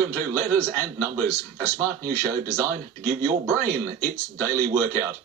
Welcome to Letters and Numbers, a smart new show designed to give your brain its daily workout.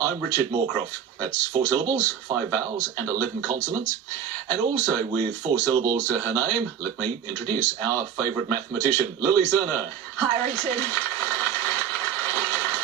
I'm Richard Morecroft. That's 4 syllables, 5 vowels and 11 consonants. And also with 4 syllables to her name, let me introduce our favourite mathematician, Lily Serna. Hi, Richard.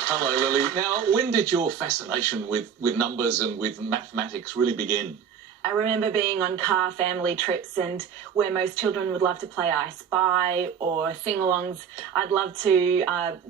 Hello, Lily. Now, when did your fascination with numbers and with mathematics really begin? I remember being on car family trips and where most children would love to play I Spy or sing-alongs. I'd love to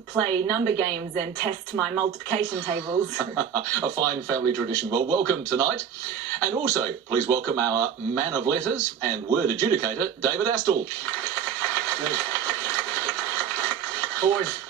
play number games and test my multiplication tables. A fine family tradition. Well, welcome tonight. And also, please welcome our man of letters and word adjudicator, David Astle.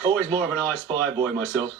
Always more of an I Spy boy myself.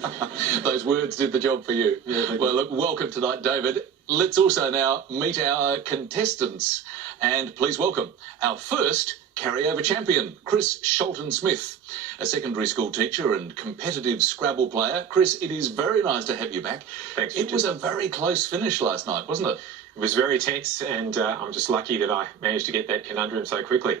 Those words did the job for you. Yeah, well, look, welcome tonight, David. Let's also now meet our contestants. And please welcome our first carryover champion, Chris Sholton-Smith, a secondary school teacher and competitive Scrabble player. Chris, it is very nice to have you back. Thanks, It was a very close finish last night, wasn't it? It was very tense, and I'm just lucky that I managed to get that conundrum so quickly.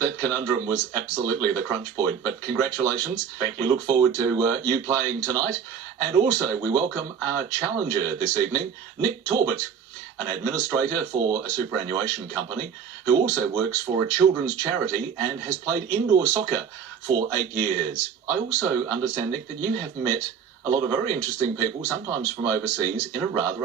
That conundrum was absolutely the crunch point, but congratulations. Thank you. We look forward to you playing tonight. And also, we welcome our challenger this evening, Nick Torbett, an administrator for a superannuation company who also works for a children's charity and has played indoor soccer for 8 years. I also understand, Nick, that you have met a lot of very interesting people, sometimes from overseas, in a rather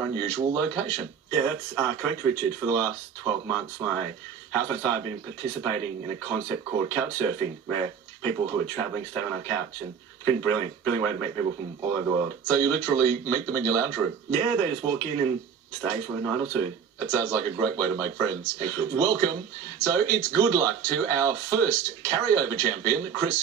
unusual location. Yeah, that's correct, Richard. For the last 12 months, my housemates and I have been participating in a concept called couch surfing, where people who are travelling stay on our couch, and it's been brilliant way to meet people from all over the world. So you literally meet them in your lounge room? Yeah, they just walk in and stay for a night or two. That sounds like a great way to make friends. Thank you. Welcome. So it's good luck to our first carryover champion, Chris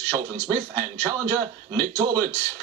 Sholton-Smith, and challenger, Nick Torbett.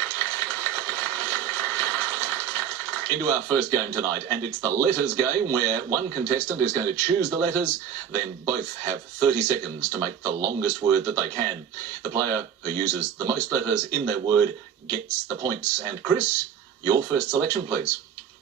Into our first game tonight, and it's the letters game where one contestant is going to choose the letters, then both have 30 seconds to make the longest word that they can. The player who uses the most letters in their word gets the points. And Chris, your first selection, please.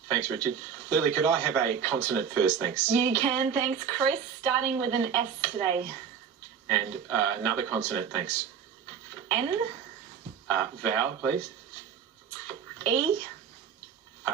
Thanks, Richard. Lily, could I have a consonant first, thanks? You can, thanks, Chris. Starting with an S today. And another consonant, thanks. N. Vowel, please. E.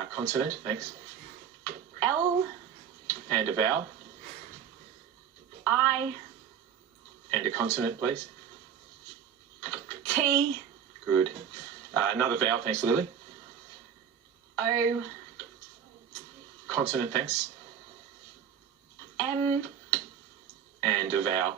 Consonant, thanks. L. And a vowel. I. And a consonant, please. T. Good. Another vowel, thanks, Lily. O. Consonant, thanks. M. And a vowel.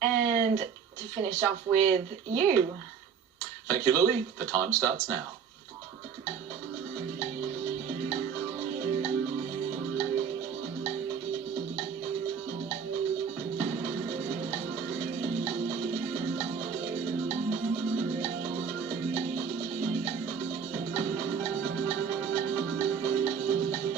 And to finish off with U. Thank you, Lily. The time starts now.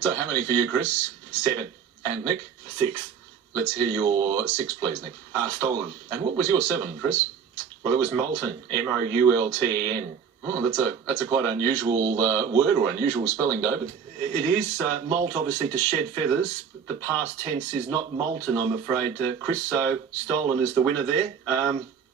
So how many for you, Chris? 7. And Nick? 6. Let's hear your 6, please, Nick. Stolen. And what was your 7, Chris? Well, it was molten. M-O-U-L-T-E-N. Oh, that's a quite unusual word or unusual spelling, David. It is molt, obviously, to shed feathers. But the past tense is not molten, I'm afraid, Chris. So stolen is the winner there,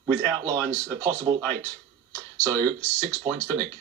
with outlines a possible 8. So 6 points for Nick.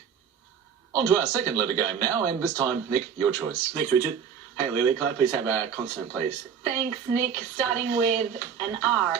On to our second letter game now, and this time, Nick, your choice. Thanks, Richard. Hey, Lily, can I please have a consonant, please? Thanks, Nick. Starting with an R.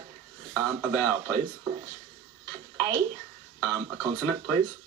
A vowel, please. A. A consonant, please.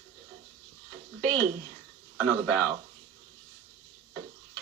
B. Another vowel.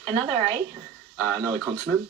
Another A. Another consonant.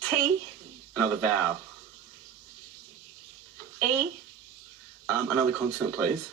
T. Another vowel. E. Another consonant, please.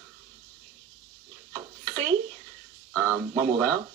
C. One more vowel.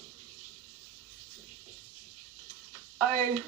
O.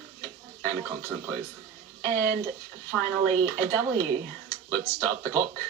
And a consonant, please. And finally, a W. Let's start the clock.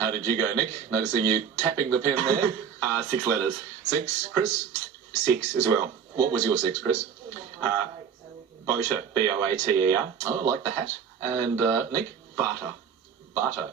How did you go, Nick? Noticing you tapping the pen there. 6 letters. 6. Chris? 6 as well. What was your 6, Chris? Boater, B-O-A-T-E-R. Oh, I like the hat. And Nick? Barter. Barter.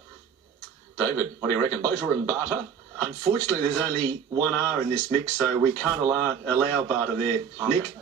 David, what do you reckon? Boater and barter? Unfortunately, there's only one R in this mix, so we can't allow barter there, Nick.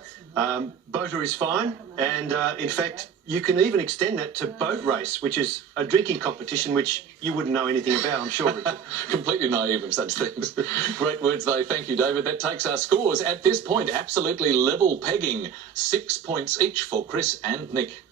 Boater is fine, and in fact, you can even extend that to boat race, which is a drinking competition which you wouldn't know anything about, I'm sure, Richard. Completely naive of such things. Great words, though. Thank you, David. That takes our scores at this point. Absolutely level pegging. 6 points each for Chris and Nick.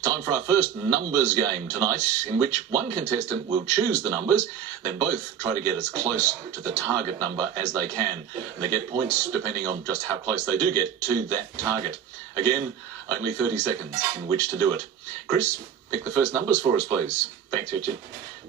Time for our first numbers game tonight, in which one contestant will choose the numbers, then both try to get as close to the target number as they can. And they get points depending on just how close they do get to that target. Again, only 30 seconds in which to do it. Chris, pick the first numbers for us, please. Thanks, Richard.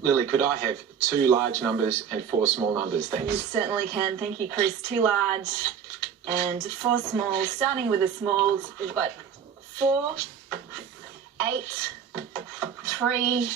Lily, could I have 2 large numbers and 4 small numbers? You Thanks. certainly can. Thank you, Chris. 2 large and 4 small. Starting with the smalls, we've got 4, 8, 3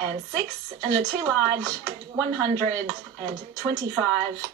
and 6, and the 2 large, 125,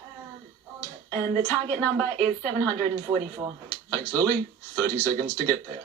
and the target number is 744. Thanks, Lily. 30 seconds to get there.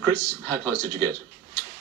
Chris, how close did you get?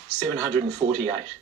748.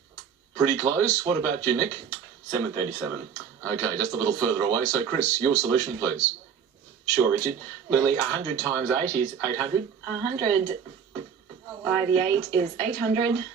Pretty close. What about you, Nick? 737. Okay, just a little further away. So, Chris, your solution, please. Sure, Richard. Lily, 100 times 8 is 800. 100 by the 8 is 800.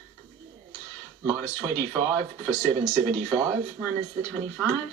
Minus 25 for 775. Minus the 25,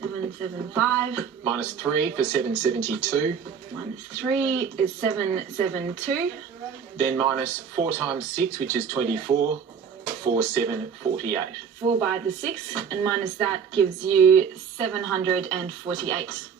775. Minus 3 for 772. Minus 3 is 772. Then minus 4 times 6, which is 24, for 748. 4 by the 6, and minus that gives you 748.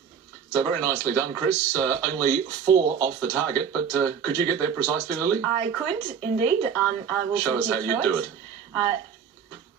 So very nicely done, Chris. Only 4 off the target, but could you get there precisely, Lily? I could, indeed. I will Show us how you do it.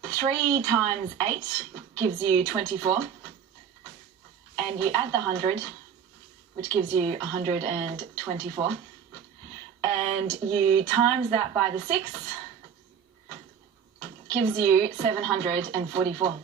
3 times 8 gives you 24. And you add the 100, which gives you 124. And you times that by the 6, gives you 744.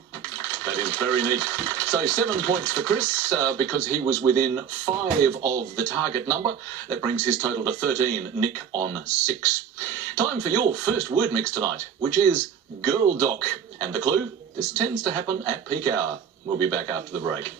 That is very neat. So 7 points for Chris because he was within 5 of the target number. That brings his total to 13. Nick on 6. Time for your first word mix tonight, which is Girl Doc. And the clue, this tends to happen at peak hour. We'll be back after the break.